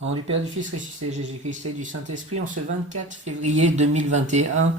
Au nom du Père, du Fils ressuscité, Jésus-Christ et du Saint-Esprit, en ce 24 février 2021,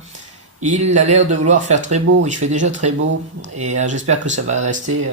il a l'air de vouloir faire très beau, il fait déjà très beau, et j'espère que ça va rester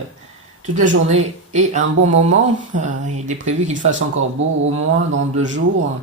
toute la journée et un bon moment. Il est prévu qu'il fasse encore beau, au moins dans 2 jours.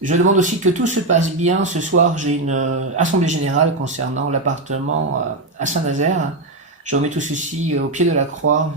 Je demande aussi que tout se passe bien. Ce soir, j'ai une assemblée générale concernant l'appartement à Saint-Nazaire. Je remets tout ceci au pied de la croix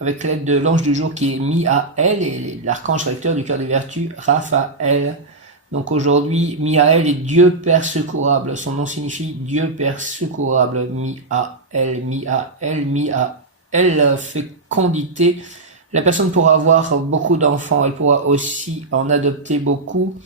avec l'aide de l'ange du jour qui est Miaël et l'archange recteur du cœur des vertus, Raphaël. Donc aujourd'hui, Miaël est Dieu Père secourable. Son nom signifie Dieu Père secourable. Miaël, Miaël, Miaël, fécondité. La personne pourra avoir beaucoup d'enfants. Elle pourra aussi en adopter beaucoup.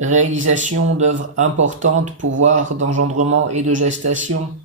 Réalisation d'œuvres importantes, pouvoir d'engendrement et de gestation.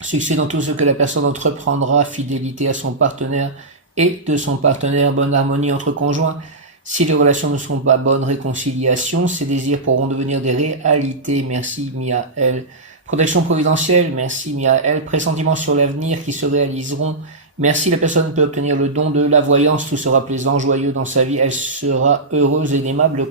Succès dans tout ce que la personne entreprendra, fidélité à son partenaire et de son partenaire, bonne harmonie entre conjoints. Si les relations ne sont pas bonnes, réconciliation, ces désirs pourront devenir des réalités. Merci Miaël. Protection providentielle, merci Miaël. Pressentiments sur l'avenir qui se réaliseront. Merci, la personne peut obtenir le don de la voyance, tout sera plaisant, joyeux dans sa vie, elle sera heureuse et d'aimable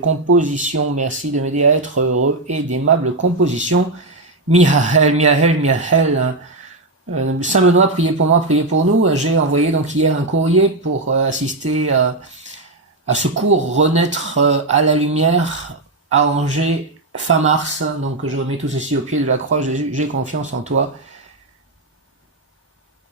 composition. Merci de m'aider à être heureux et d'aimable composition. Miaël, Miaël, Miaël. Saint Benoît, priez pour moi, priez pour nous. J'ai envoyé donc hier un courrier pour assister à ce cours Renaître à la lumière à Angers fin mars. Donc je remets tout ceci au pied de la croix. Jésus, j'ai confiance en toi.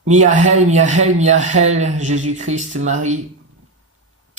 Miaël, Miaël, Miaël, Jésus-Christ, Marie,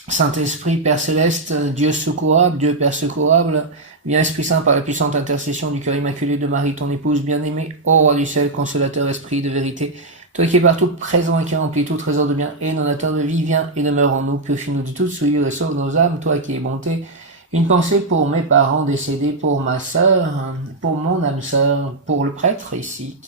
Saint-Esprit, Père Céleste, Dieu secourable, Dieu Père secourable, viens Esprit Saint par la puissante intercession du cœur immaculé de Marie, ton épouse bien-aimée, ô roi du ciel, consolateur, esprit de vérité, toi qui es partout présent et qui remplis tout trésor de bien et donateur de vie, viens et demeure en nous, purifie-nous de toute souillure et sauve nos âmes, toi qui es bonté. Une pensée pour mes parents décédés, pour ma sœur, pour mon âme sœur, pour le prêtre ici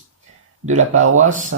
de la paroisse,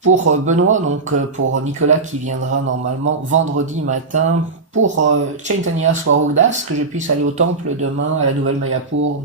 pour Benoît, donc pour Nicolas qui viendra normalement vendredi matin, pour Chaitanya Swarudas, que je puisse aller au temple demain à la Nouvelle Mayapur.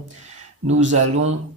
Nous allons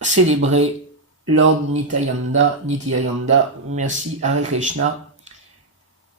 célébrer Lord Nityananda. Merci, Hare Krishna.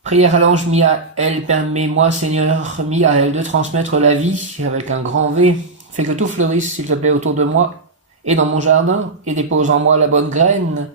Prière à l'ange Miaël, permets-moi, Seigneur Miaël, de transmettre la vie avec un grand V. Fais que tout fleurisse, s'il te plaît, autour de moi et dans mon jardin, et dépose en moi la bonne graine.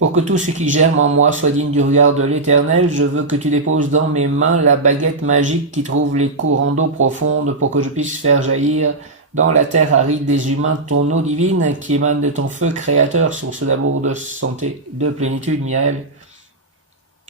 Pour que tout ce qui germe en moi soit digne du regard de l'Éternel, je veux que tu déposes dans mes mains la baguette magique qui trouve les courants d'eau profonde pour que je puisse faire jaillir dans la terre aride des humains ton eau divine qui émane de ton feu créateur, source d'amour, de santé, de plénitude, Miaël.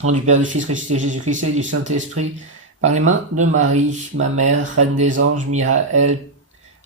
Au nom du Père, du Fils ressuscité Jésus-Christ et du Saint-Esprit, par les mains de Marie, ma mère, reine des anges, Miaël.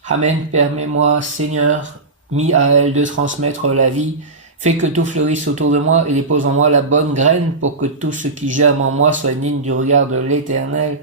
Amen, permets-moi, Seigneur, Miaël, de transmettre la vie. Fais que tout fleurisse autour de moi et dépose en moi la bonne graine pour que tout ce qui germe en moi soit digne du regard de l'Éternel.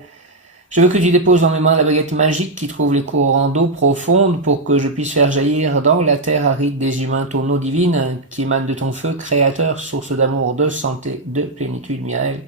Je veux que tu déposes dans mes mains la baguette magique qui trouve les courants d'eau profonde pour que je puisse faire jaillir dans la terre aride des humains ton eau divine qui émane de ton feu créateur, source d'amour, de santé, de plénitude, Miaël.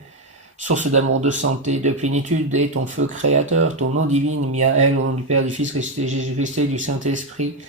Source d'amour, de santé, de plénitude et ton feu créateur, ton eau divine, Miaël, au nom du Père, du Fils ressuscité Jésus-Christ et du Saint-Esprit.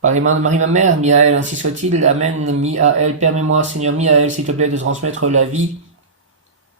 Par les mains de Marie, ma mère, Miaël, ainsi soit-il. Amen, Miaël. Permets-moi, Seigneur Miaël, s'il te plaît, de transmettre la vie.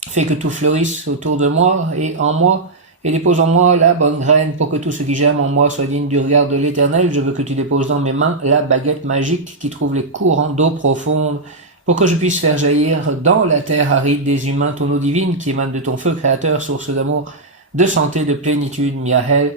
Fais que tout fleurisse autour de moi et en moi, et dépose en moi la bonne graine pour que tout ce qui germe en moi soit digne du regard de l'Éternel. Je veux que tu déposes dans mes mains la baguette magique qui trouve les courants d'eau profonde pour que je puisse faire jaillir dans la terre aride des humains ton eau divine qui émane de ton feu créateur, source d'amour, de santé, de plénitude, Miaël.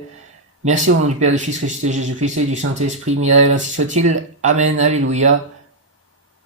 Merci au nom du Père, du Fils ressuscité Jésus-Christ et du Saint-Esprit, Miaël, ainsi soit-il. Amen, alléluia.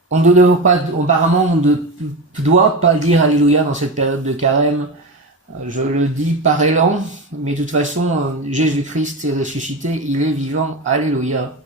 Apparemment, on ne doit pas dire alléluia dans cette période de carême. Je le dis par élan, mais de toute façon, Jésus-Christ est ressuscité, il est vivant, alléluia.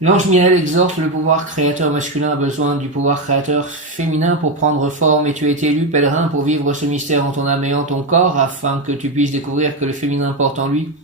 L'ange Miaël exhorte le pouvoir créateur masculin a besoin du pouvoir créateur féminin pour prendre forme, et tu as été élu pèlerin pour vivre ce mystère en ton âme et en ton corps, afin que tu puisses découvrir que le féminin porte en lui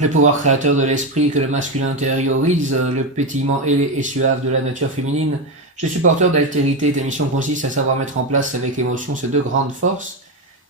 le pouvoir créateur de l'esprit, que le masculin intériorise le pétillement ailé et suave de la nature féminine. Je suis porteur d'altérité, ta mission consiste à savoir mettre en place avec émotion ces deux grandes forces.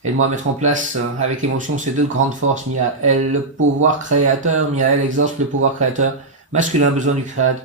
Aide-moi à mettre en place avec émotion ces deux grandes forces, Miaël, le pouvoir créateur. Miaël exauce le pouvoir créateur masculin a besoin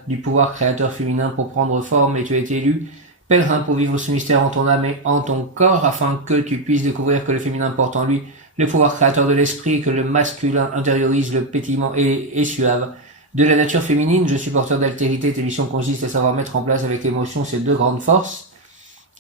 du pouvoir créateur féminin pour prendre forme, et tu as été élu pèlerin pour vivre ce mystère en ton âme et en ton corps, afin que tu puisses découvrir que le féminin porte en lui le pouvoir créateur de l'esprit et que le masculin intériorise le pétillement et suave de la nature féminine. Je suis porteur d'altérité. Tes missions consistent à savoir mettre en place avec émotion ces deux grandes forces.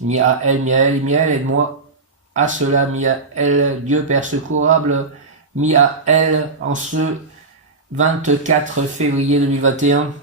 Miaël, Miaël, Miaël, aide-moi à cela. Miaël, Dieu Père secourable. Miaël, en ce 24 février 2021.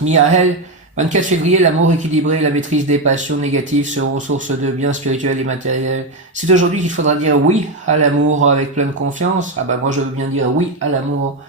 Miaël, 24 février, l'amour équilibré et la maîtrise des passions négatives seront source de biens spirituels et matériels. C'est aujourd'hui qu'il faudra dire oui à l'amour avec pleine confiance. Ah ben moi je veux bien dire oui à l'amour.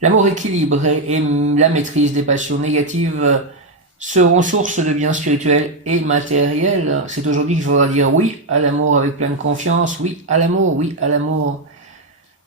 L'amour équilibré et la maîtrise des passions négatives seront source de biens spirituels et matériels. C'est aujourd'hui qu'il faudra dire oui à l'amour avec pleine confiance. Oui à l'amour, oui à l'amour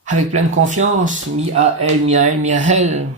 avec pleine confiance. Miaël, Miaël, Miaël.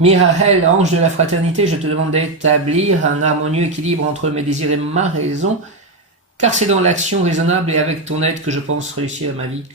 Miaël, ange de la fraternité, je te demande d'établir un harmonieux équilibre entre mes désirs et ma raison, car c'est dans l'action raisonnable et avec ton aide que je pense réussir ma vie.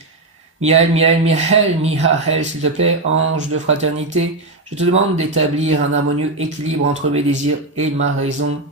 Miaël, Miaël, Miaël, Miaël, s'il te plaît, ange de fraternité, je te demande d'établir un harmonieux équilibre entre mes désirs et ma raison,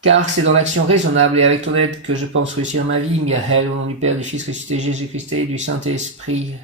car c'est dans l'action raisonnable et avec ton aide que je pense réussir ma vie. Miaël, au nom du Père, du Fils ressuscité, Jésus-Christ et du Saint-Esprit,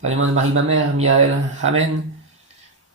par les mains de Marie, ma mère, Miaël, Amen.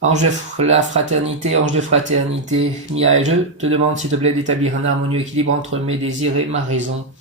Ange de la fraternité, Miaël, je te demande s'il te plaît d'établir un harmonieux équilibre entre mes désirs et ma raison,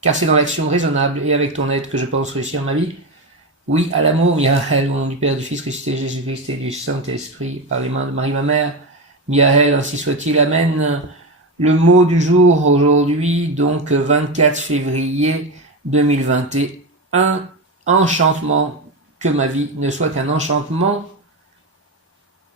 car c'est dans l'action raisonnable et avec ton aide que je pense réussir ma vie. Oui à l'amour, Miaël, au nom du Père, du Fils ressuscité, Jésus-Christ et du Saint-Esprit, par les mains de Marie, ma mère, Miaël, ainsi soit-il, Amen. Le mot du jour aujourd'hui, donc 24 février 2021, enchantement, que ma vie ne soit qu'un enchantement.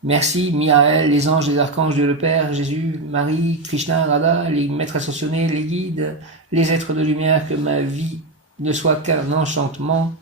Merci, Miaël, les anges, les archanges, Dieu le Père, Jésus, Marie, Krishna, Radha, les maîtres ascensionnés, les guides, les êtres de lumière, que ma vie ne soit qu'un enchantement,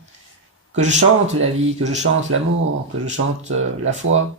que je chante la vie, que je chante l'amour, que je chante la foi.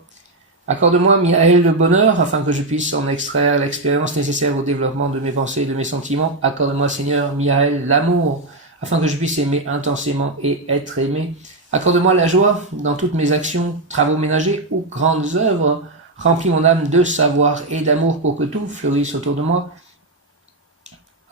Accorde-moi, Miaël, le bonheur, afin que je puisse en extraire l'expérience nécessaire au développement de mes pensées et de mes sentiments. Accorde-moi, Seigneur, Miaël, l'amour, afin que je puisse aimer intensément et être aimé. Accorde-moi la joie dans toutes mes actions, travaux ménagers ou grandes œuvres. Remplis mon âme de savoir et d'amour pour que tout fleurisse autour de moi.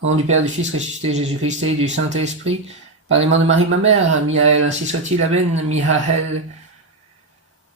Au nom du Père, du Fils ressuscité, Jésus-Christ et du Saint-Esprit, par les mains de Marie, ma mère, Miaël, ainsi soit-il, Amen. Miaël,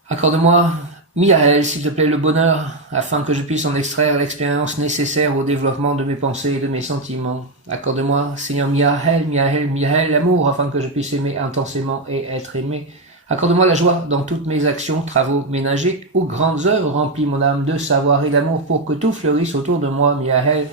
accorde-moi, Miaël, s'il te plaît, le bonheur, afin que je puisse en extraire l'expérience nécessaire au développement de mes pensées et de mes sentiments. Accorde-moi, Seigneur, Miaël, Miaël, Miaël, l'amour, afin que je puisse aimer intensément et être aimé. Accorde-moi la joie dans toutes mes actions, travaux ménagers ou grandes œuvres. Remplis mon âme de savoir et d'amour pour que tout fleurisse autour de moi, Miaël.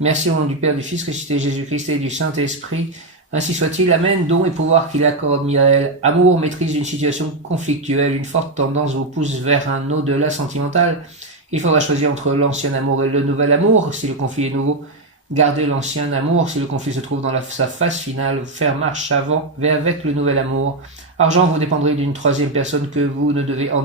Merci au nom du Père, du Fils ressuscité, Jésus-Christ et du Saint-Esprit. Ainsi soit-il, Amen, don et pouvoir qu'il accorde, Miaël. Amour, maîtrise d'une situation conflictuelle, une forte tendance vous pousse vers un au-delà sentimental. Il faudra choisir entre l'ancien amour et le nouvel amour. Si le conflit est nouveau, gardez l'ancien amour. Si le conflit se trouve dans sa phase finale, faire marche avant avec le nouvel amour. Argent, vous dépendrez d'une troisième personne que vous ne devez en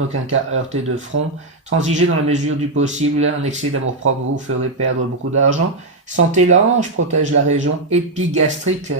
aucun cas heurter de front. Transigez dans la mesure du possible. Un excès d'amour propre vous ferait perdre beaucoup d'argent. Santé, l'ange protège la région épigastrique.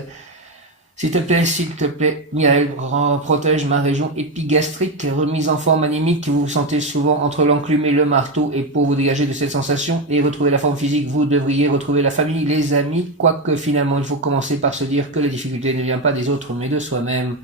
S'il te plaît, Miaël, protège ma région épigastrique, remise en forme anémique, vous vous sentez souvent entre l'enclume et le marteau, et pour vous dégager de cette sensation et retrouver la forme physique, vous devriez retrouver la famille, les amis, quoique finalement il faut commencer par se dire que la difficulté ne vient pas des autres, mais de soi-même.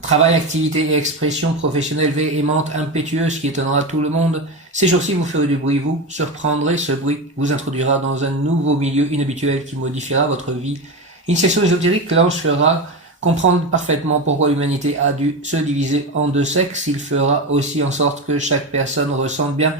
Travail, activité et expression professionnelle véhémente, impétueuse, qui étonnera tout le monde. Ces jours-ci, vous ferez du bruit, vous surprendrez, ce bruit vous introduira dans un nouveau milieu inhabituel qui modifiera votre vie. Initiation ésotérique, l'ange fera comprendre parfaitement pourquoi l'humanité a dû se diviser en deux sexes. Il fera aussi en sorte que chaque personne ressente bien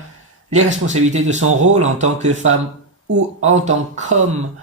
les responsabilités de son rôle en tant que femme ou en tant qu'homme.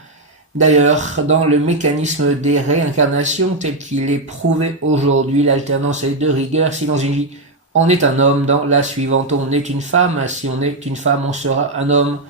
D'ailleurs, dans le mécanisme des réincarnations tel qu'il est prouvé aujourd'hui, l'alternance est de rigueur. Si dans une vie on est un homme, dans la suivante on est une femme. Si on est une femme, on sera un homme.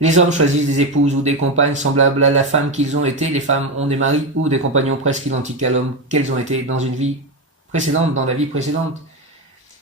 Les hommes choisissent des épouses ou des compagnes semblables à la femme qu'ils ont été. Les femmes ont des maris ou des compagnons presque identiques à l'homme qu'elles ont été dans une vie précédente, dans la vie précédente.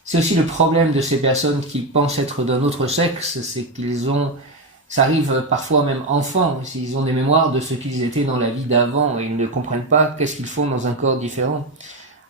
C'est aussi le problème de ces personnes qui pensent être d'un autre sexe, c'est ça arrive parfois même enfants, s'ils ont des mémoires de ce qu'ils étaient dans la vie d'avant et ils ne comprennent pas qu'est-ce qu'ils font dans un corps différent.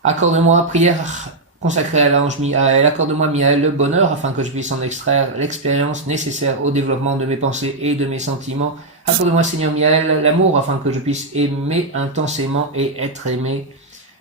Accorde-moi, prière consacré à l'ange Miaël. Accorde-moi, Miaël, le bonheur afin que je puisse en extraire l'expérience nécessaire au développement de mes pensées et de mes sentiments. Accorde-moi, Seigneur Miaël, l'amour afin que je puisse aimer intensément et être aimé.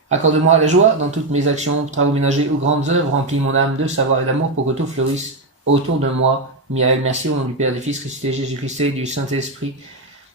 Accorde-moi la joie dans toutes mes actions, travaux ménagers ou grandes œuvres. Remplis mon âme de savoir et d'amour pour que tout fleurisse autour de moi. Miaël, merci au nom du Père, du Fils, Christ et Jésus-Christ et du Saint-Esprit.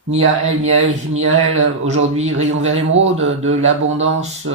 Miaël, Miaël, Miaël, aujourd'hui, rayon vert émeraude de l'abondance,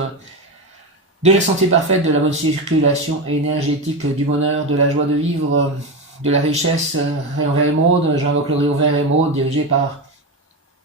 de la santé parfaite, de la bonne circulation énergétique, du bonheur, de la joie de vivre, de la richesse, rayon vert émeraude, j'invoque le rayon vert émeraude dirigé par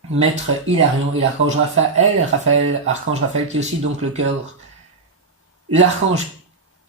Maître Hilarion et l'archange Raphaël, archange Raphaël qui est aussi donc le cœur, l'archange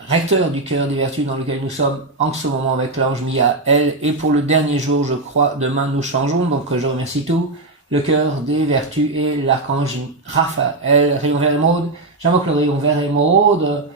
recteur du cœur des vertus dans lequel nous sommes en ce moment avec l'ange Miaël. Et pour le dernier jour, je crois, demain nous changeons, donc je remercie tout le cœur des vertus et l'archange Raphaël, rayon vert émeraude. J'invoque le rayon vert émeraude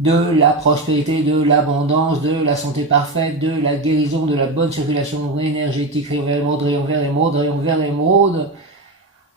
de la prospérité, de l'abondance, de la santé parfaite, de la guérison, de la bonne circulation énergétique. Rayon vert émeraude, rayon vert émeraude, rayon vert émeraude.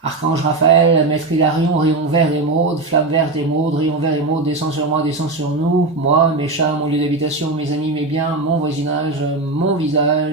Archange Raphaël, Maître Hilarion, rayon vert émeraude, flamme verte émeraude, rayon vert émeraude, descend sur moi, descend sur nous, moi, mes chats, mon lieu d'habitation, mes amis, mes biens, mon voisinage, mon village,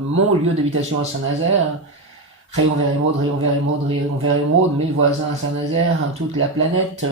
mon lieu d'habitation à Saint-Nazaire. Rayon vert émeraude, rayon vert émeraude, rayon vert émeraude, mes voisins à Saint-Nazaire, toute la planète.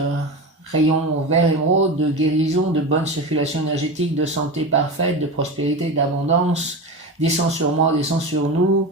Rayon vert émeraude, de guérison, de bonne circulation énergétique, de santé parfaite, de prospérité, d'abondance. Descend sur moi, descend sur nous.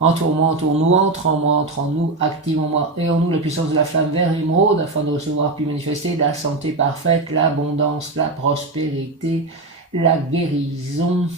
Entoure-moi, entoure-nous, entre en moi, entre en nous, active en moi et en nous la puissance de la flamme vert émeraude afin de recevoir puis manifester la santé parfaite, l'abondance, la prospérité, la guérison,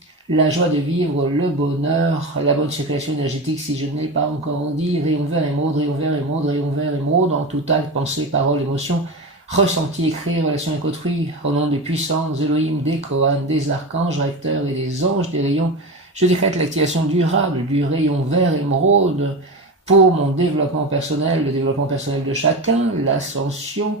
la joie de vivre, le bonheur, la bonne circulation énergétique si je ne l'ai pas encore dit. Rayon vert émeraude, rayon vert émeraude, rayon vert émeraude en tout acte, pensée, parole, émotion, ressenti, écrit, relation avec autrui, au nom des puissances Elohim, des Kohan, des archanges recteurs et des anges des rayons. Je décrète l'activation durable du rayon vert émeraude pour mon développement personnel, le développement personnel de chacun, l'ascension,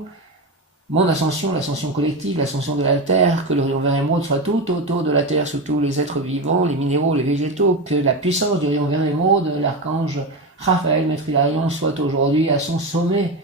mon ascension, l'ascension collective, l'ascension de la Terre, que le rayon vert émeraude soit tout autour de la Terre, sur tous les êtres vivants, les minéraux, les végétaux, que la puissance du rayon vert émeraude, l'archange Raphaël, Maître Hilarion, soit aujourd'hui à son sommet,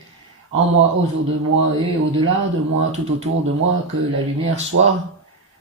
en moi, autour de moi et au-delà de moi, tout autour de moi, que la lumière soit.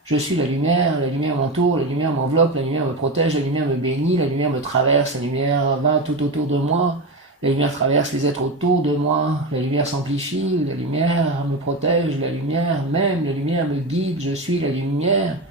Je suis la lumière m'entoure, la lumière m'enveloppe, la lumière me protège, la lumière me bénit, la lumière me traverse, la lumière va tout autour de moi, la lumière traverse les êtres autour de moi, la lumière s'amplifie, la lumière me protège, la lumière m'aime, la lumière me guide, je suis la lumière.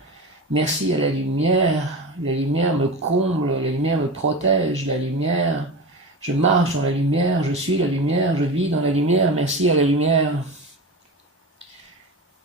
Merci à la lumière me comble, la lumière me protège, la lumière, je marche dans la lumière, je suis la lumière, je vis dans la lumière, merci à la lumière.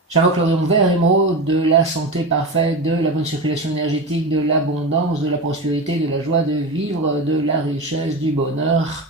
J'invoque le rayon vert émeraude de la santé parfaite, de la bonne circulation énergétique, de l'abondance, de la prospérité, de la joie de vivre, de la richesse, du bonheur.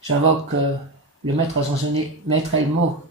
J'invoque le maître ascensionné, maître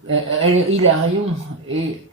Hilarion et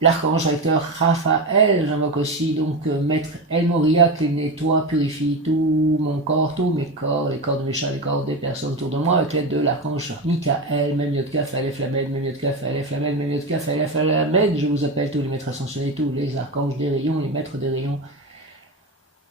l'archange recteur Raphaël. J'invoque aussi donc maître El Moria qui nettoie, purifie tout mon corps, tous mes corps, les corps de mes chats, les corps des personnes autour de moi, avec l'aide de l'archange Michael, Mem Yod Kaf Aleph Lamed, Mem Yod Kaf Aleph Lamed, Mem Yod Kaf Aleph Lamed. Je vous appelle tous les maîtres ascensionnés, tous les archanges des rayons, les maîtres des rayons,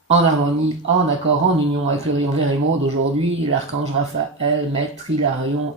en harmonie, en accord, en union avec le rayon vert émeraude aujourd'hui, l'archange Raphaël, maître Hilarion,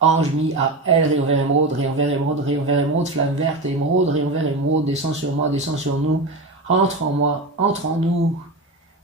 ange Miaël, rayon vert émeraude, rayon vert émeraude, rayon vert émeraude, flamme verte émeraude, rayon vert émeraude, descend sur moi, descend sur nous, entre en moi, entre en nous,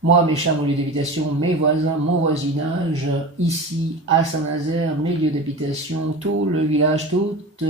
moi, mes chats, mon lieu d'habitation, mes voisins, mon voisinage, ici, à Saint-Nazaire, mes lieux d'habitation, tout le village, toute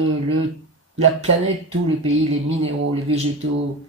la planète, tous les pays, les minéraux, les végétaux,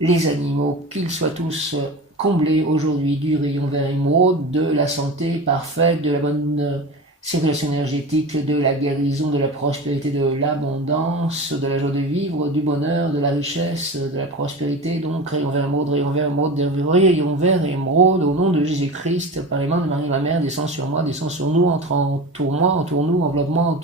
les animaux, qu'ils soient tous comblés aujourd'hui du rayon vert émeraude, de la santé parfaite, de la bonne circulation énergétique, de la guérison, de la prospérité, de l'abondance, de la joie de vivre, du bonheur, de la richesse, de la prospérité. Donc rayon vert émeraude, rayon vert émeraude, rayon vert émeraude, au nom de Jésus-Christ, par les mains de Marie ma mère, descend sur moi, descend sur nous, entoure-moi, entoure-nous, enveloppe-moi,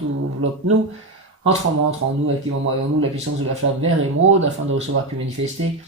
enveloppe-nous, entre en moi, entre en nous, active en moi et en nous la puissance de la flamme vert émeraude, afin de recevoir puis manifester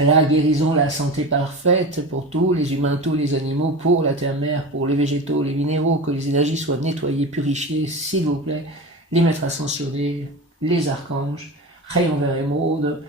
la guérison, la santé parfaite pour tous les humains, tous les animaux, pour la terre-mère, pour les végétaux, les minéraux, que les énergies soient nettoyées, purifiées, s'il vous plaît, les maîtres ascensionnés, les archanges, rayon vert émeraude,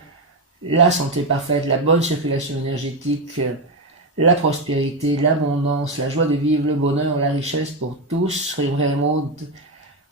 la santé parfaite, la bonne circulation énergétique, la prospérité, l'abondance, la joie de vivre, le bonheur, la richesse pour tous, rayon vert émeraude,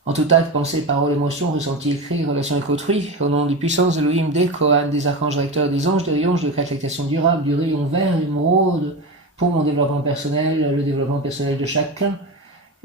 En tout acte, pensée, parole, émotion, ressenti, écrit, relation avec autrui, au nom des puissances d'Elohim, des Kohan, des archanges recteurs, des anges, des rayons, je décrète l'actation durable du rayon vert, émeraude, pour mon développement personnel, le développement personnel de chacun,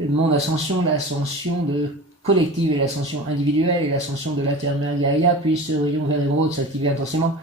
mon ascension, l'ascension de collective et l'ascension individuelle et l'ascension de la terre mère Gaïa, puisse ce rayon vert émeraude s'activer intensément.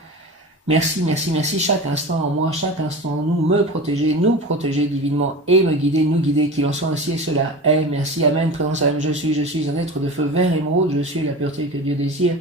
Merci, merci, merci, chaque instant en moi, chaque instant en nous, me protéger, nous protéger divinement et me guider, nous guider, qu'il en soit ainsi et cela est. Merci, Amen, présence Amen, je suis un être de feu vert émeraude, je suis la pureté que Dieu désire.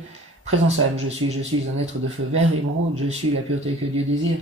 Présence Amen, je suis un être de feu vert émeraude, je suis la pureté que Dieu désire.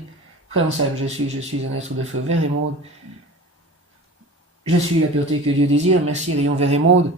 Présence Amen, je suis un être de feu vert émeraude, je suis la pureté que Dieu désire. Merci, rayon vert émeraude.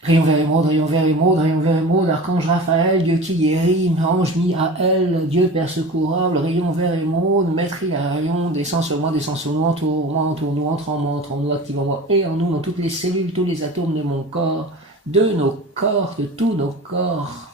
Rayon vert émeraude, rayon vert émeraude, rayon vert émeraude, archange Raphaël, Dieu qui guérit, ange Miaël, Dieu Père secourable, rayon vert émeraude, maître rayon, descend sur moi, descend sur nous, entoure-nous, entre en nous, active en moi et en nous, dans toutes les cellules, tous les atomes de mon corps, de nos corps, de tous nos corps.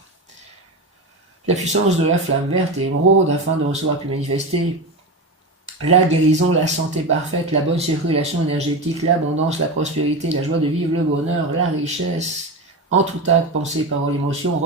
La puissance de la flamme verte et émeraude, afin de recevoir puis manifester la guérison, la santé parfaite, la bonne circulation énergétique, l'abondance, la prospérité, la joie de vivre, le bonheur, la richesse, en tout acte, pensée, parole, émotion,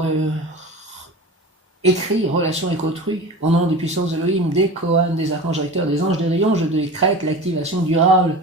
écrit, relation avec autrui, au nom des puissances d'Elohim, des Kohan, des archanges recteurs, des anges, des rayons, je décrète l'activation durable,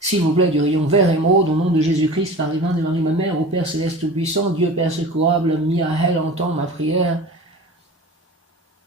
s'il vous plaît, du rayon vert émeraude, au nom de Jésus-Christ, par les mains de Marie, ma mère, au Père céleste tout-puissant, Dieu Père secourable, Miaël, entend ma prière,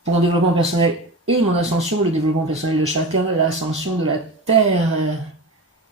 pour mon développement personnel et mon ascension, le développement personnel de chacun, l'ascension de la terre,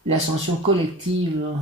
l'ascension collective,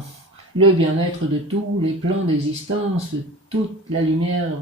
le bien-être de tous les plans d'existence, de toute la lumière.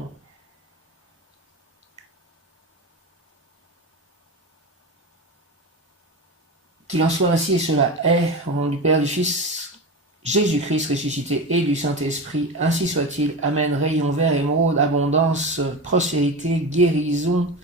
Qu'il en soit ainsi et cela est, au nom du Père, du Fils, Jésus-Christ ressuscité et du Saint-Esprit, ainsi soit-il. Amen. Rayon vert, émeraude, abondance, prospérité, guérison,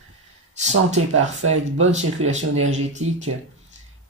santé parfaite, bonne circulation énergétique,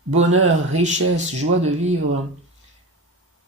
bonheur, richesse, joie de vivre.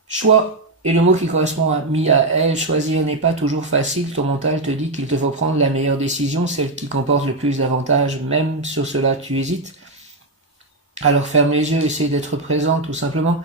Choix est le mot qui correspond à Miaël. Choisir n'est pas toujours facile. Ton mental te dit qu'il te faut prendre la meilleure décision, celle qui comporte le plus d'avantages. Même sur cela, tu hésites. Alors ferme les yeux, essaie d'être présent tout simplement.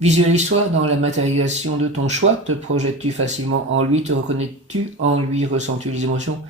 Visualise-toi dans la matérialisation de ton choix. Te projettes-tu facilement en lui? Te reconnais-tu en lui? Ressens-tu les émotions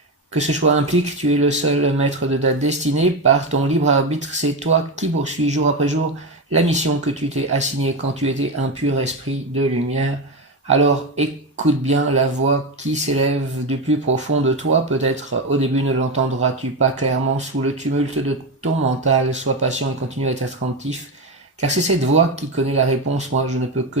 que ce choix implique? Tu es le seul maître de ta destinée. Par ton libre arbitre, c'est toi qui poursuis jour après jour la mission que tu t'es assignée quand tu étais un pur esprit de lumière. Alors écoute bien la voix qui s'élève du plus profond de toi. Peut-être au début ne l'entendras-tu pas clairement sous le tumulte de ton mental. Sois patient et continue à être attentif, car c'est cette voix qui connaît la réponse. Moi, je ne peux que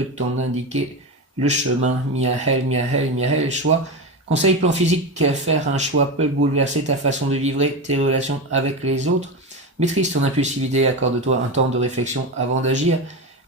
t'en indiquer le chemin. Miaël, Miaël, Miaël, choix. Conseil plan physique, faire un choix peut bouleverser ta façon de vivre et tes relations avec les autres. Maîtrise ton impulsivité, accorde-toi un temps de réflexion avant d'agir.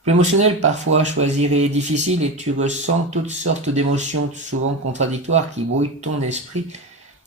Plan émotionnel, parfois choisir est difficile et tu ressens toutes sortes d'émotions, souvent contradictoires, qui brouillent ton esprit.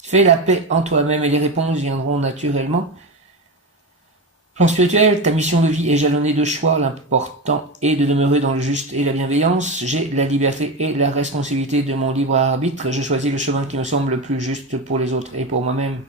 Fais la paix en toi-même et les réponses viendront naturellement. Plan spirituel, ta mission de vie est jalonnée de choix. L'important est de demeurer dans le juste et la bienveillance. J'ai la liberté et la responsabilité de mon libre arbitre. Je choisis le chemin qui me semble le plus juste pour les autres et pour moi-même.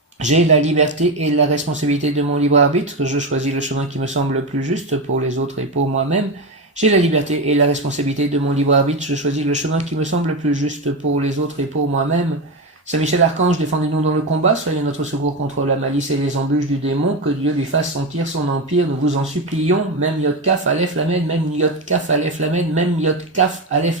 J'ai la liberté et la responsabilité de mon libre arbitre. Je choisis le chemin qui me semble le plus juste pour les autres et pour moi-même. J'ai la liberté et la responsabilité de mon libre arbitre. Je choisis le chemin qui me semble le plus juste pour les autres et pour moi-même. Saint Michel Archange, défendez-nous dans le combat, soyez notre secours contre la malice et les embûches du démon, que Dieu lui fasse sentir son empire, nous vous en supplions, même Yod Kaf Aleph Lamed, même Yod Kaf Aleph Lamed, même Yod Kaf Aleph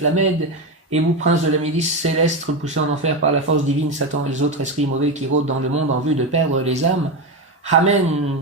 Lamed, et vous, prince de la milice céleste, repoussés en enfer par la force divine, Satan et les autres esprits mauvais qui rôdent dans le monde en vue de perdre les âmes. Amen.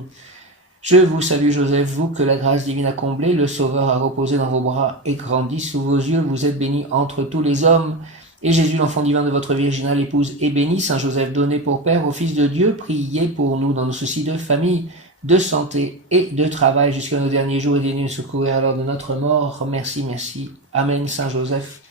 Je vous salue Joseph, vous que la grâce divine a comblé, le Sauveur a reposé dans vos bras et grandi sous vos yeux, vous êtes béni entre tous les hommes. Et Jésus, l'enfant divin de votre virginale épouse, est béni. Saint Joseph, donné pour Père au Fils de Dieu, priez pour nous dans nos soucis de famille, de santé et de travail jusqu'à nos derniers jours et daignez nous secourir à l'heure de notre mort. Merci, merci. Amen, Saint Joseph.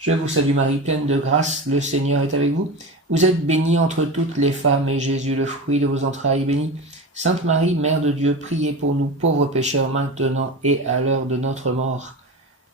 Je vous salue Marie, pleine de grâce, le Seigneur est avec vous. Vous êtes bénie entre toutes les femmes et Jésus, le fruit de vos entrailles, est béni. Sainte Marie, Mère de Dieu, priez pour nous pauvres pécheurs maintenant et à l'heure de notre mort.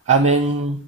Amen.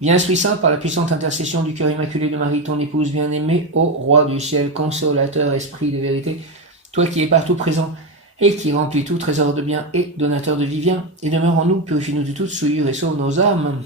Viens, Esprit Saint, par la puissante intercession du cœur immaculé de Marie, ton épouse bien-aimée, ô Roi du ciel, consolateur, esprit de vérité, toi qui es partout présent et qui remplis tout trésor de bien et donateur de vie, viens et demeure en nous, purifie-nous de toute souillure et sauve nos âmes.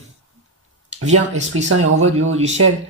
Viens, Esprit Saint, et envoie du haut du ciel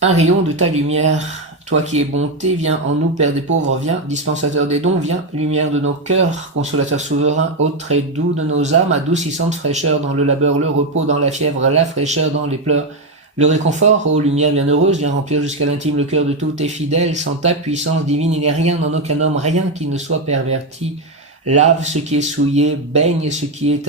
un rayon de ta lumière. Toi qui es bonté, viens en nous, Père des pauvres, viens, dispensateur des dons, viens, lumière de nos cœurs, consolateur souverain, autre et doux de nos âmes, adoucissante fraîcheur dans le labeur, le repos dans la fièvre, la fraîcheur dans les pleurs, le réconfort, ô lumière bienheureuse, viens remplir jusqu'à l'intime le cœur de tous tes fidèles, sans ta puissance divine, il n'est rien en aucun homme, rien qui ne soit perverti. Lave ce qui est souillé, baigne ce qui est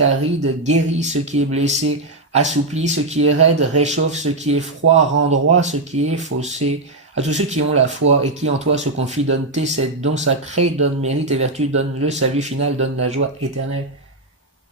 aride, guéris ce qui est blessé, assouplis ce qui est raide, réchauffe ce qui est froid, rend droit ce qui est faussé. À tous ceux qui ont la foi et qui en toi se confient, donne tes sept dons sacrés, donne mérite et vertu, donne le salut final, donne la joie éternelle.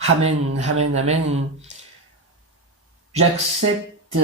Amen, amen, amen. J'accepte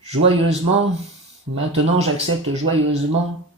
joyeusement, maintenant j'accepte joyeusement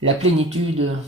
la plénitude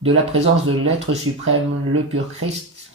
de la présence de l'être suprême, le pur Christ.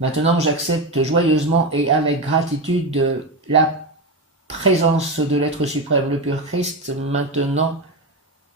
Maintenant j'accepte joyeusement et avec gratitude la présence de l'être suprême, le pur Christ. Maintenant,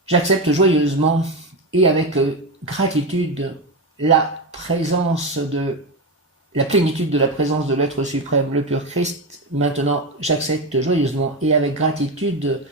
j'accepte joyeusement et avec gratitude la présence de la plénitude de la présence de l'être suprême, le pur Christ. Maintenant, j'accepte joyeusement et avec gratitude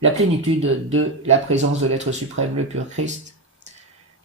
la plénitude de la présence de l'être suprême, le pur Christ.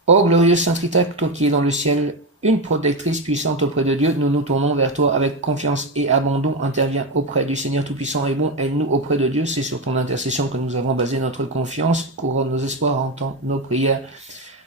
Ô glorieuse Sainte Rita, toi qui es dans le ciel, une protectrice puissante auprès de Dieu, nous nous tournons vers toi avec confiance et abandon. Interviens auprès du Seigneur Tout-Puissant et bon, aide-nous auprès de Dieu. C'est sur ton intercession que nous avons basé notre confiance. Couronne nos espoirs, entends nos prières.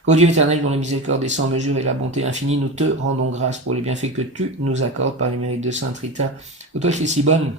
Ô Dieu éternel, dont la miséricorde est sans mesure et la bonté infinie, nous te rendons grâce pour les bienfaits que tu nous accordes par les mérites de Sainte Rita. Ô toi qui es si bonne,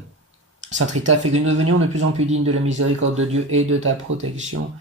Sainte Rita, fais que nous devenions de plus en plus dignes de la miséricorde de Dieu et de ta protection.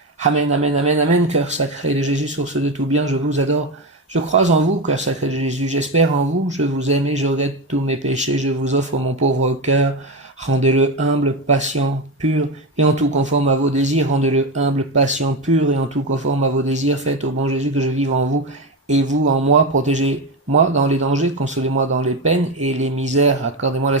Amen, amen, amen, amen. Cœur sacré de Jésus, source de tout bien, je vous adore. Je crois en vous, cœur sacré de Jésus, j'espère en vous, je vous aime et je regrette tous mes péchés, je vous offre mon pauvre cœur, rendez-le humble, patient, pur, et en tout conforme à vos désirs, rendez-le humble, patient, pur, et en tout conforme à vos désirs, faites au bon Jésus que je vive en vous, et vous en moi, protégez-moi dans les dangers, consolez-moi dans les peines et les misères, accordez-moi la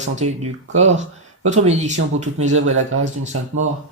santé du corps, votre bénédiction pour toutes mes œuvres et la grâce d'une sainte mort.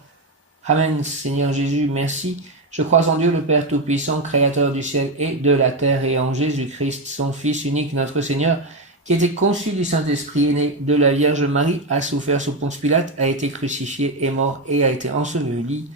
Amen, Seigneur Jésus, merci. Je crois en Dieu le Père Tout-Puissant, Créateur du ciel et de la terre, et en Jésus-Christ, son Fils unique, notre Seigneur, qui était conçu du Saint-Esprit, est né de la Vierge Marie, a souffert sous Ponce Pilate, a été crucifié, est mort et a été enseveli,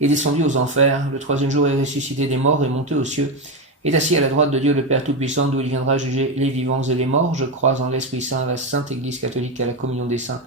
est descendu aux enfers, le troisième jour est ressuscité des morts et monté aux cieux, est assis à la droite de Dieu le Père Tout-Puissant, d'où il viendra juger les vivants et les morts. Je crois en l'Esprit Saint, la Sainte Église catholique, à la communion des saints,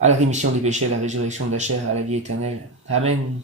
à la rémission des péchés, à la résurrection de la chair, à la vie éternelle. Amen.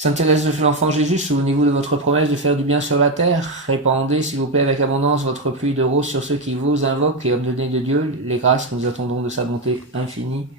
Sainte Thérèse de l'Enfant Jésus, souvenez-vous de votre promesse de faire du bien sur la terre. Répandez, s'il vous plaît, avec abondance votre pluie de roses sur ceux qui vous invoquent et obtenez de Dieu les grâces que nous attendons de sa bonté infinie.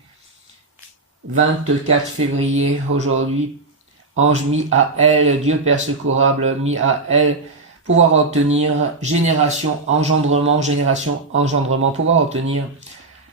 24 février, aujourd'hui, ange Miaël, Dieu Père secourable, Miaël, pouvoir obtenir génération, engendrement, pouvoir obtenir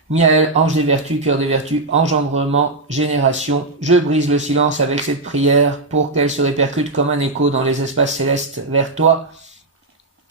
Miaël, ange des vertus, cœur des vertus, engendrement, génération, je brise le silence avec cette prière pour qu'elle se répercute comme un écho dans les espaces célestes vers toi.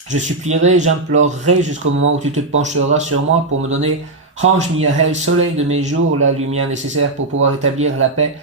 Je supplierai, j'implorerai jusqu'au moment où tu te pencheras sur moi pour me donner, ange Miaël, soleil de mes jours, la lumière nécessaire pour pouvoir établir la paix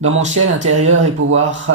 dans mon ciel intérieur et pouvoir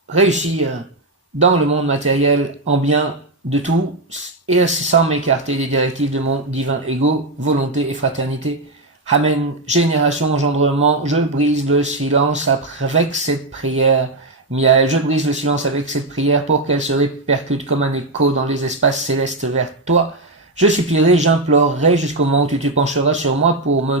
réussir dans le monde matériel en bien de tous et sans m'écarter des directives de mon divin ego, volonté et fraternité. Amen. Génération, engendrement, je brise le silence avec cette prière. Miaël, je brise le silence avec cette prière pour qu'elle se répercute comme un écho dans les espaces célestes vers toi. Je supplierai, j'implorerai jusqu'au moment où tu te pencheras sur moi pour me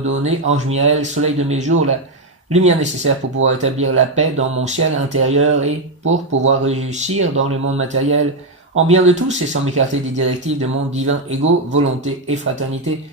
donner, ange Miaël, soleil de mes jours, la lumière nécessaire pour pouvoir établir la paix dans mon ciel intérieur et pour pouvoir réussir dans le monde matériel en bien de tous et sans m'écarter des directives de mon divin ego, volonté et fraternité.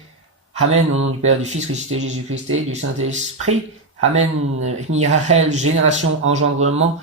Amen, au nom du Père, du Fils ressuscité Jésus-Christ et du Saint-Esprit. Amen, Miaël, génération, engendrement.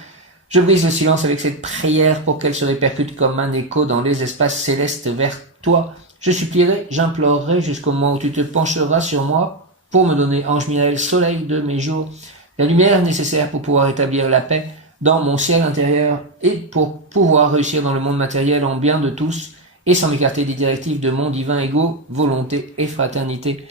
Je brise le silence avec cette prière pour qu'elle se répercute comme un écho dans les espaces célestes vers toi. Je supplierai, j'implorerai jusqu'au moment où tu te pencheras sur moi pour me donner, ange Miaël, soleil de mes jours, la lumière nécessaire pour pouvoir établir la paix dans mon ciel intérieur et pour pouvoir réussir dans le monde matériel en bien de tous et sans m'écarter des directives de mon divin ego, volonté et fraternité.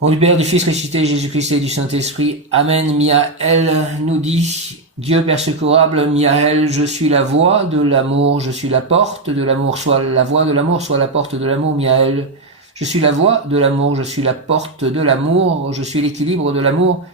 Au nom du Père, du Fils ressuscité Jésus-Christ et du Saint-Esprit. Amen. Miaël nous dit Dieu Père secourable, Miaël, je suis la voix de l'amour, je suis la porte de l'amour, soit la voix de l'amour, soit la porte de l'amour, Miaël. Je suis la voix de l'amour, je suis la porte de l'amour, je suis l'équilibre de l'amour.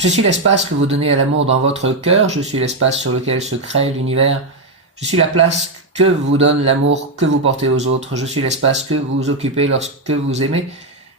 Je suis l'espace que vous donnez à l'amour dans votre cœur, je suis l'espace sur lequel se crée l'univers. Je suis la place que vous donne l'amour que vous portez aux autres, je suis l'espace que vous occupez lorsque vous aimez.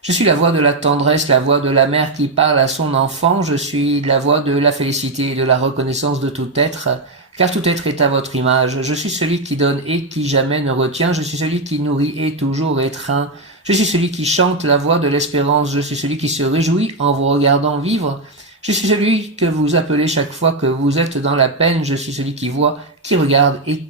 Je suis la voix de la tendresse, la voix de la mère qui parle à son enfant, je suis la voix de la félicité et de la reconnaissance de tout être, car tout être est à votre image. Je suis celui qui donne et qui jamais ne retient, je suis celui qui nourrit et toujours étreint. Je suis celui qui chante la voix de l'espérance, je suis celui qui se réjouit en vous regardant vivre. Je suis celui que vous appelez chaque fois que vous êtes dans la peine, je suis celui qui voit, qui regarde et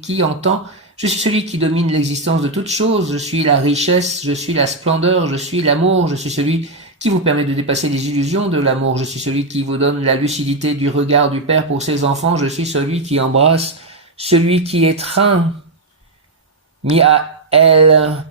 qui entend. Je suis celui qui domine l'existence de toutes choses, je suis la richesse, je suis la splendeur, je suis l'amour, je suis celui qui vous permet de dépasser les illusions de l'amour, je suis celui qui vous donne la lucidité du regard du Père pour ses enfants, je suis celui qui embrasse, celui qui étreint. Miaël,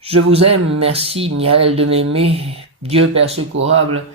je vous aime, merci Miaël de m'aimer, Dieu Père secourable.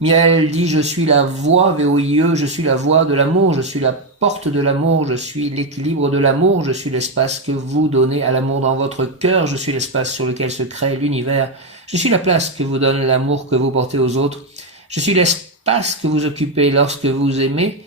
Miaël dit, je suis la voix, VOIE, je suis la voix de l'amour, je suis la porte de l'amour, je suis l'équilibre de l'amour, je suis l'espace que vous donnez à l'amour dans votre cœur, je suis l'espace sur lequel se crée l'univers, je suis la place que vous donne l'amour que vous portez aux autres, je suis l'espace que vous occupez lorsque vous aimez,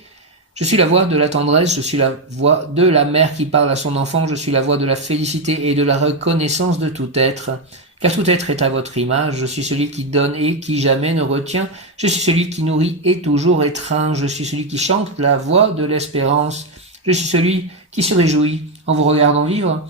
je suis la voix de la tendresse, je suis la voix de la mère qui parle à son enfant, je suis la voix de la félicité et de la reconnaissance de tout être. Car tout être est à votre image, je suis celui qui donne et qui jamais ne retient, je suis celui qui nourrit et toujours étreint, je suis celui qui chante la voix de l'espérance, je suis celui qui se réjouit en vous regardant vivre,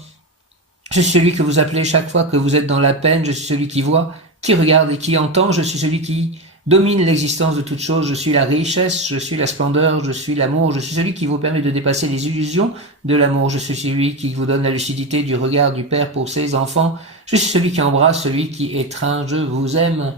je suis celui que vous appelez chaque fois que vous êtes dans la peine, je suis celui qui voit, qui regarde et qui entend, je suis celui qui domine l'existence de toutes choses, je suis la richesse, je suis la splendeur, je suis l'amour, je suis celui qui vous permet de dépasser les illusions de l'amour, je suis celui qui vous donne la lucidité du regard du Père pour ses enfants, je suis celui qui embrasse, celui qui étreint, je vous aime.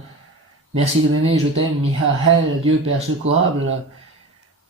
Merci de m'aimer, je t'aime, Miaël, Dieu Père secourable.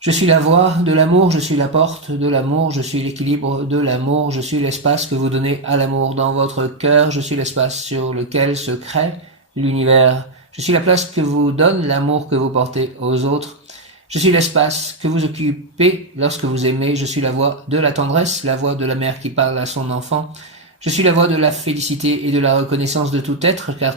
Je suis la voix de l'amour, je suis la porte de l'amour, je suis l'équilibre de l'amour, je suis l'espace que vous donnez à l'amour dans votre cœur, je suis l'espace sur lequel se crée l'univers. Je suis la place que vous donne l'amour que vous portez aux autres. Je suis l'espace que vous occupez lorsque vous aimez. Je suis la voix de la tendresse, la voix de la mère qui parle à son enfant. Je suis la voix de la félicité et de la reconnaissance de tout être, car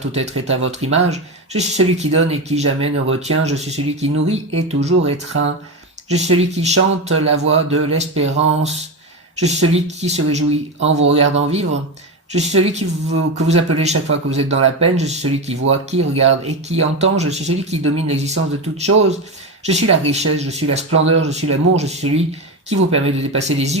tout être est à votre image. Je suis celui qui donne et qui jamais ne retient. Je suis celui qui nourrit et toujours étreint. Je suis celui qui chante la voix de l'espérance. Je suis celui qui se réjouit en vous regardant vivre. Je suis celui que vous appelez chaque fois que vous êtes dans la peine, je suis celui qui voit, qui regarde et qui entend, je suis celui qui domine l'existence de toutes choses, je suis la richesse, je suis la splendeur, je suis l'amour, je suis celui qui vous permet de dépasser les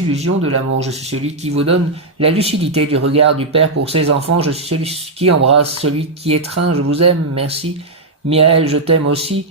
illusions de l'amour, je suis celui qui vous donne la lucidité du regard du Père pour ses enfants, je suis celui qui embrasse, celui qui étreint, je vous aime, merci, Miaël, je t'aime aussi.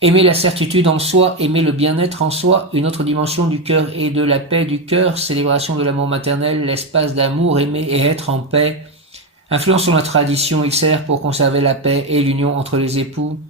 Aimer la certitude en soi, aimer le bien-être en soi, une autre dimension du cœur et de la paix du cœur, célébration de l'amour maternel, l'espace d'amour, aimer et être en paix. Influence sur la tradition, il sert pour conserver la paix et l'union entre les époux.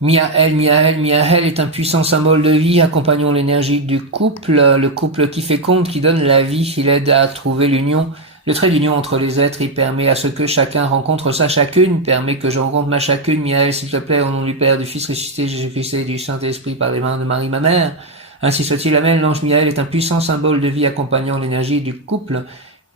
Miaël, Miaël, Miaël est un puissant symbole de vie, accompagnons l'énergie du couple, le couple qui féconde, qui donne la vie, il aide à trouver l'union. Le trait d'union entre les êtres, il permet à ce que chacun rencontre sa chacune, permet que je rencontre ma chacune, Miaël, s'il te plaît, au nom du Père, du Fils ressuscité, Jésus-Christ et du Saint-Esprit, par les mains de Marie, ma mère. Ainsi soit-il, Amen. L'ange Miaël est un puissant symbole de vie accompagnant l'énergie du couple.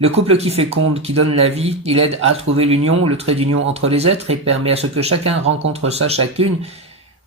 Le couple qui féconde, qui donne la vie, il aide à trouver l'union, le trait d'union entre les êtres, et permet à ce que chacun rencontre sa chacune,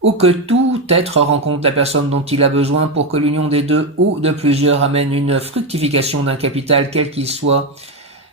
ou que tout être rencontre la personne dont il a besoin pour que l'union des deux ou de plusieurs amène une fructification d'un capital quel qu'il soit.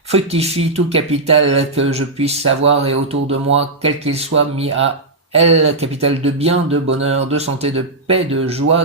Fructifie tout capital que je puisse savoir et autour de moi, quel qu'il soit, mis à elle, capital de bien, de bonheur, de santé, de paix, de joie,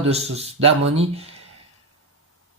d'harmonie,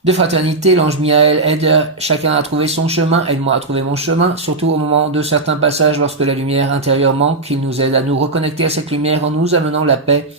de fraternité. L'ange Miaël aide chacun à trouver son chemin, aide-moi à trouver mon chemin, surtout au moment de certains passages lorsque la lumière intérieure manque, il nous aide à nous reconnecter à cette lumière en nous amenant la paix,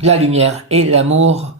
la lumière et l'amour.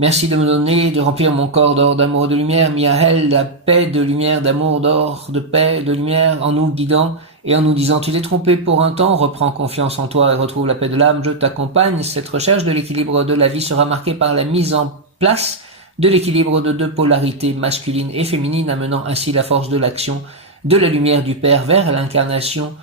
Merci de me donner, de remplir mon corps d'or, d'amour, de lumière, Miaël, la paix, de lumière, d'amour, d'or, de paix, de lumière, en nous guidant et en nous disant, tu t'es trompé pour un temps, reprends confiance en toi et retrouve la paix de l'âme, je t'accompagne. Cette recherche de l'équilibre de la vie sera marquée par la mise en place de l'équilibre de deux polarités masculines et féminines, amenant ainsi la force de l'action, de la lumière du Père vers l'incarnation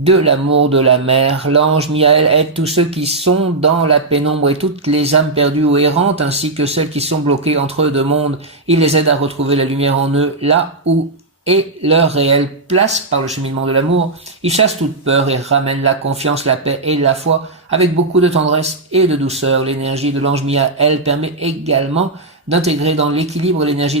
de l'amour de la mer. L'ange Miaël aide tous ceux qui sont dans la pénombre et toutes les âmes perdues ou errantes, ainsi que celles qui sont bloquées entre deux mondes. Il les aide à retrouver la lumière en eux, là où est leur réelle place par le cheminement de l'amour. Il chasse toute peur et ramène la confiance, la paix et la foi avec beaucoup de tendresse et de douceur. L'énergie de l'ange Miaël permet également d'intégrer dans l'équilibre l'énergie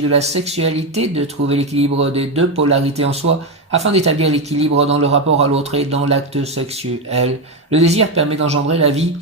de la sexualité, de trouver l'équilibre des deux polarités en soi, afin d'établir l'équilibre dans le rapport à l'autre et dans l'acte sexuel. Le désir permet d'engendrer la vie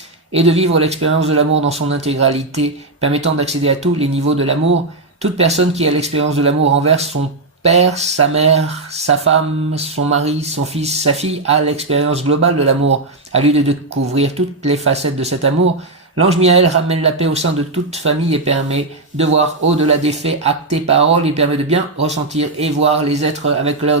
et de vivre l'expérience de l'amour dans son intégralité, permettant d'accéder à tous les niveaux de l'amour. Toute personne qui a l'expérience de l'amour envers son père, sa mère, sa femme, son mari, son fils, sa fille a l'expérience globale de l'amour. À lui de découvrir toutes les facettes de cet amour, l'ange Miaël ramène la paix au sein de toute famille et permet de voir au-delà des faits, actes et paroles. Il permet de bien ressentir et voir les êtres avec leurs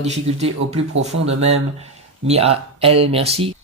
difficultés au plus profond d'eux-mêmes. Miaël, merci.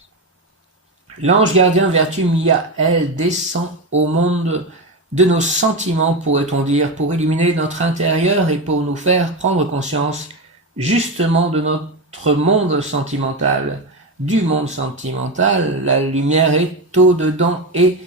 L'ange gardien vertu Miaël descend au monde de nos sentiments, pourrait-on dire, pour illuminer notre intérieur et pour nous faire prendre conscience justement de notre monde sentimental. Du monde sentimental, la lumière est au-dedans et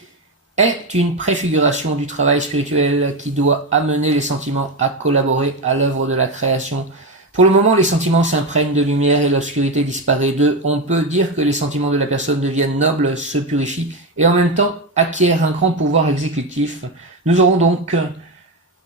est une préfiguration du travail spirituel qui doit amener les sentiments à collaborer à l'œuvre de la création. Pour le moment, les sentiments s'imprègnent de lumière et l'obscurité disparaît d'eux. On peut dire que les sentiments de la personne deviennent nobles, se purifient et en même temps acquièrent un grand pouvoir exécutif. Nous aurons donc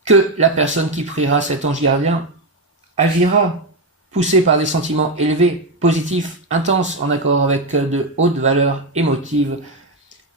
que la personne qui priera cet ange gardien agira, poussée par des sentiments élevés, positifs, intenses, en accord avec de hautes valeurs émotives,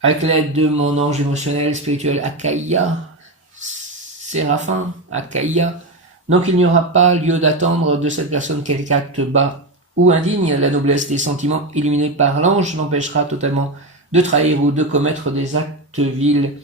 avec l'aide de mon ange émotionnel, spirituel, Akaïa, Séraphin, Akaïa. Donc il n'y aura pas lieu d'attendre de cette personne quelque acte bas ou indigne. La noblesse des sentiments illuminés par l'ange l'empêchera totalement de trahir ou de commettre des actes vils.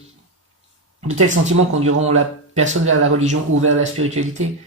De tels sentiments conduiront la personne vers la religion ou vers la spiritualité.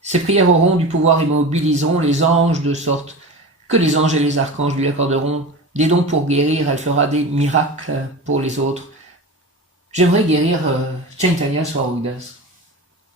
Ces prières auront du pouvoir et mobiliseront les anges de sorte que les anges et les archanges lui accorderont des dons pour guérir. Elle fera des miracles pour les autres. J'aimerais guérir Chaitanya Swarudas.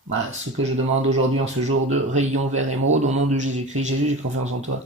Voilà ce que je demande aujourd'hui en ce jour de rayon vert émeraude au nom de Jésus-Christ. Jésus, j'ai confiance en toi.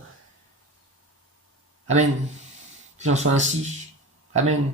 Amen. Qu'il en soit ainsi. Amen.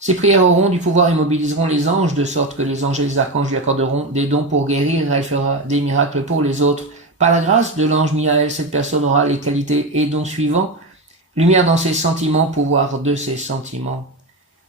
Ces prières auront du pouvoir et mobiliseront les anges, de sorte que les anges et les archanges lui accorderont des dons pour guérir. Elle fera des miracles pour les autres. Par la grâce de l'ange Miaël, cette personne aura les qualités et dons suivants. Lumière dans ses sentiments, pouvoir de ses sentiments.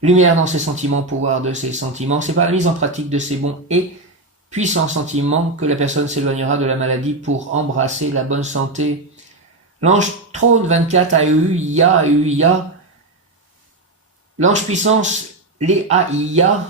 Lumière dans ses sentiments, pouvoir de ses sentiments. C'est par la mise en pratique de ces bons et puissants sentiments que la personne s'éloignera de la maladie pour embrasser la bonne santé. L'ange trône 24 Aeuia. L'ange puissance Léaïa,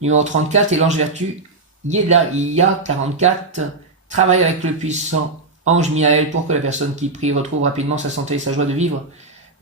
numéro 34, et l'ange vertu Yélaïa 44, travaille avec le puissant ange Miaël pour que la personne qui prie retrouve rapidement sa santé et sa joie de vivre.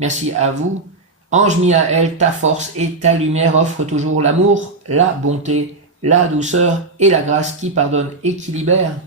Merci à vous. Ange Miaël, ta force et ta lumière offrent toujours l'amour, la bonté, la douceur et la grâce qui pardonne et qui libère.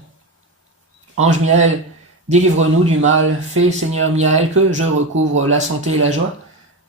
Ange Miaël, délivre-nous du mal. Fais, Seigneur Miaël, que je recouvre la santé et la joie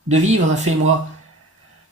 de vivre. Fais-moi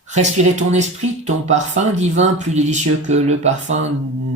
respirer ton esprit, ton parfum divin, plus délicieux que le parfum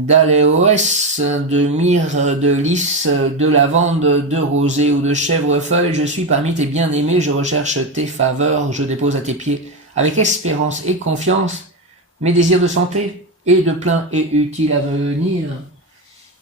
d'aloès, de myrrhe, de lys, de lavande, de rosée ou de chèvrefeuille. Je suis parmi tes bien-aimés, je recherche tes faveurs, je dépose à tes pieds, avec espérance et confiance, mes désirs de santé et de plein et utile avenir.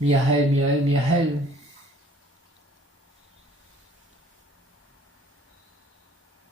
Miaël, Miaël, Miaël.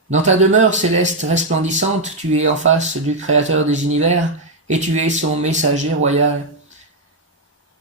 Dans ta demeure céleste resplendissante, tu es en face du Créateur des univers, et tu es son messager royal.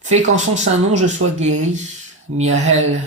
Fais qu'en son saint nom je sois guéri, Miaël.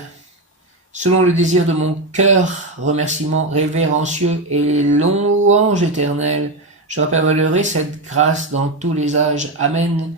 Selon le désir de mon cœur, remerciements révérencieux et louange éternelle, je rappellerai cette grâce dans tous les âges. Amen.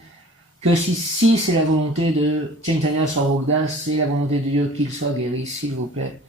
Que si c'est la volonté de Chaitanya Swarudas, c'est la volonté de Dieu qu'il soit guéri, s'il vous plaît.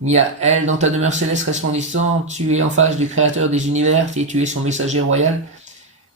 Miaël, dans ta demeure céleste resplendissante, tu es en face du Créateur des univers et tu es son messager royal.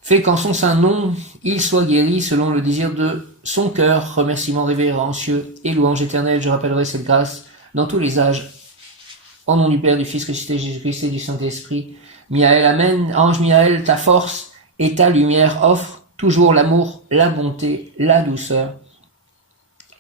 Fais qu'en son saint nom, il soit guéri selon le désir de son cœur. Remerciements révérencieux et louange éternelle, je rappellerai cette grâce dans tous les âges. Au nom du Père, du Fils ressuscité Jésus-Christ et du Saint-Esprit. Miaël, Amen. Ange Miaël, ta force et ta lumière offrent toujours l'amour, la bonté, la douceur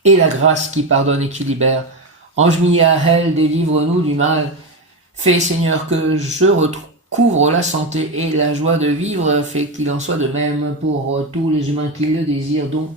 et la grâce qui pardonne et qui libère. Ange Miaël, délivre-nous du mal. Fais, Seigneur, que je recouvre la santé et la joie de vivre. Fais qu'il en soit de même pour tous les humains qui le désirent, dont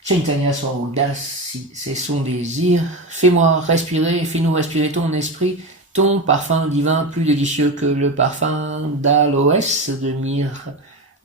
Chaitanya Swarupa, si c'est son désir. Fais-moi respirer, fais-nous respirer ton esprit, ton parfum divin plus délicieux que le parfum d'aloès, de myrrhe,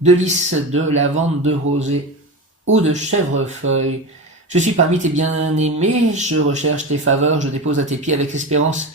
de lys, de lavande, de rosée ou de chèvrefeuille. Je suis parmi tes bien-aimés, je recherche tes faveurs, je dépose à tes pieds avec espérance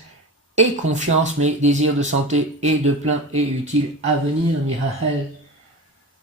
et confiance mes désirs de santé et de plein et utile avenir. Miaël,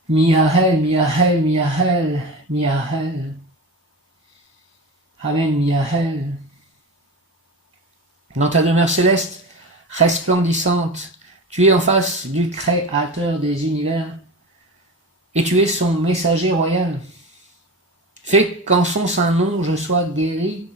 Miaël, Miaël, Miaël, Miaël. Amen, Miaël. Dans ta demeure céleste, resplendissante, tu es en face du Créateur des univers et tu es son messager royal. Fais qu'en son saint nom je sois guéri.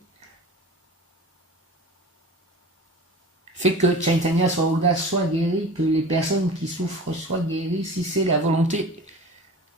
Fais que Chaitanya Swarupa soit guéri, que les personnes qui souffrent soient guéries, si c'est la volonté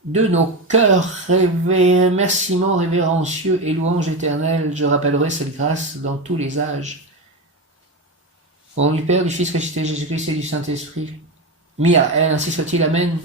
de nos cœurs. Remerciements révérencieux et louanges éternelles, je rappellerai cette grâce dans tous les âges. Au nom du Père, du Fils ressuscité Jésus-Christ et du Saint-Esprit. Miaël, ainsi soit-il, Amen.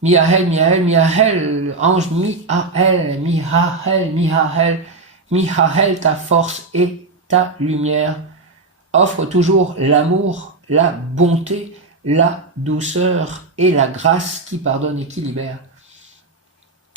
Miaël, Miaël, Miaël, ange Miaël, Miaël, Miaël, Miaël, ta force et ta lumière. Offre toujours l'amour, la bonté, la douceur et la grâce qui pardonne et qui libère.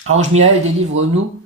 Ange Miaël, délivre-nous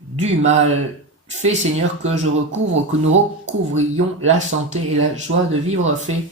du mal. Fais, Seigneur, que nous recouvrions la santé et la joie de vivre. Fais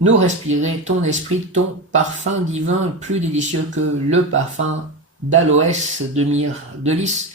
nous respirer ton esprit, ton parfum divin plus délicieux que le parfum d'aloès, de myrrhe, de lys,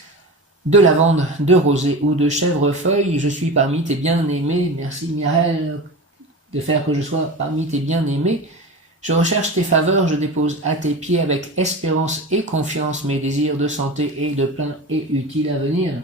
de lavande, de rosée ou de chèvrefeuille. Je suis parmi tes bien-aimés. Merci, Miaël, de faire que je sois parmi tes bien-aimés. Je recherche tes faveurs, je dépose à tes pieds avec espérance et confiance mes désirs de santé et de plein et utile avenir.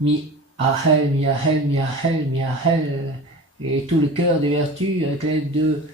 Miaël, Miaël, Miaël, Miaël, et tout le cœur des vertus avec l'aide de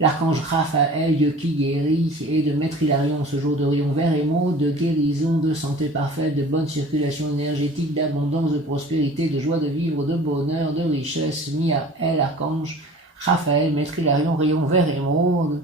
l'archange Raphaël, Dieu qui guérit, et de Maître Hilarion, ce jour de rayon vert et mauve, de guérison, de santé parfaite, de bonne circulation énergétique, d'abondance, de prospérité, de joie de vivre, de bonheur, de richesse. Miaël, archange Raphaël, Maître Hilarion, rayon vert et mauve.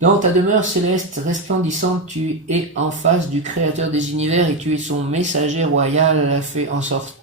Dans ta demeure céleste resplendissante, tu es en face du Créateur des univers et tu es son messager royal. Fais en sorte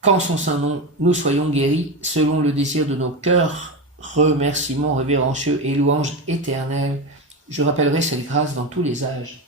qu'en son saint nom, nous soyons guéris selon le désir de nos cœurs. Remerciements révérencieux et louanges éternelles. Je rappellerai cette grâce dans tous les âges.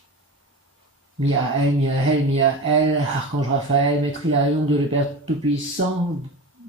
Miaël, Miaël, Miaël, archange Raphaël, Maître Hilarion, Dieu le Père Tout-Puissant,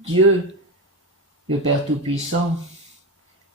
Dieu le Père Tout-Puissant,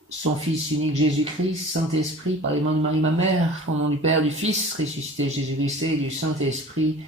son Fils unique Jésus-Christ, Saint-Esprit, par les mains de Marie ma mère, au nom du Père, du Fils, ressuscité Jésus-Christ et du Saint-Esprit,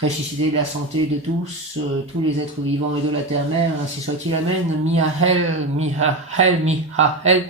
ressuscité de la santé de tous, tous les êtres vivants et de la terre-mère, ainsi soit-il, Amen. Miaël, Miaël, Miaël,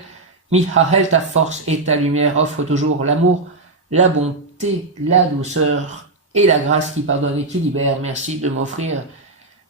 Miaël, ta force et ta lumière offre toujours l'amour, la bonté, la douceur et la grâce qui pardonne et qui libère. Merci de m'offrir,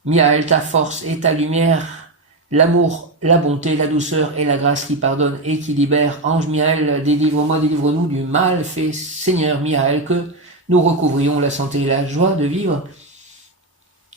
Miaël, ta force et ta lumière, l'amour, la bonté, la douceur et la grâce qui pardonne et qui libère. Ange Miaël, délivre-moi, délivre-nous du mal. Fais, Seigneur Miaël, que nous recouvrions la santé et la joie de vivre.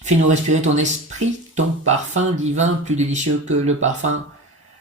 Fais-nous respirer ton esprit, ton parfum divin plus délicieux que le parfum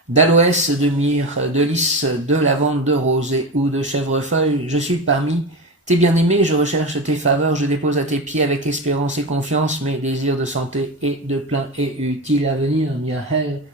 d'aloès, de myrrhe, de lys, de lavande, de rosée ou de chèvrefeuille. Je suis parmi tes bien-aimés, je recherche tes faveurs, je dépose à tes pieds avec espérance et confiance mes désirs de santé et de plein et utile avenir. Miaël,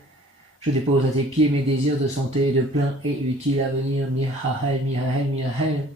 je dépose à tes pieds mes désirs de santé et de plein et utile avenir. Miaël, Miaël, Miaël.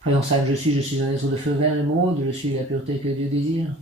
Présence âme, je suis un être de feu vert émeraude, je suis la pureté que Dieu désire.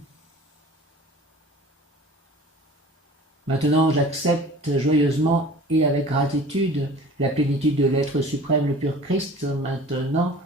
Maintenant, j'accepte joyeusement et avec gratitude la plénitude de l'être suprême, le pur Christ. Maintenant,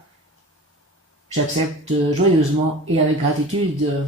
j'accepte joyeusement et avec gratitude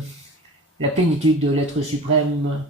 la plénitude de l'être suprême,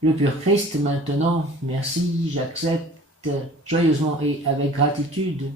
le pur Christ. Maintenant, merci, j'accepte joyeusement et avec gratitude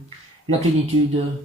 la plénitude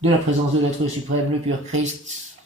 de la présence de l'être suprême, le pur Christ.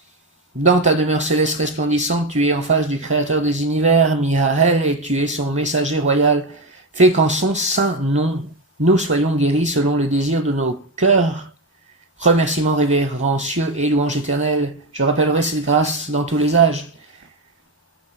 Dans ta demeure céleste resplendissante, tu es en face du Créateur des univers, Miaël, et tu es son messager royal. Fais qu'en son saint nom, nous soyons guéris selon le désir de nos cœurs. remerciements révérencieux et louanges éternelles. Je rappellerai cette grâce dans tous les âges.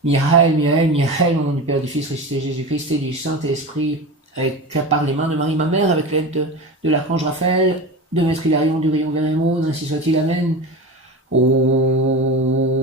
Michael, Michael, Michael, au nom du Père, du Fils, ressuscité Jésus-Christ et du Saint-Esprit, par les mains de Marie, ma mère, avec l'aide de l'archange Raphaël, de Maître Hilarion du rayon Vérémose, ainsi soit-il, Amen. Oh.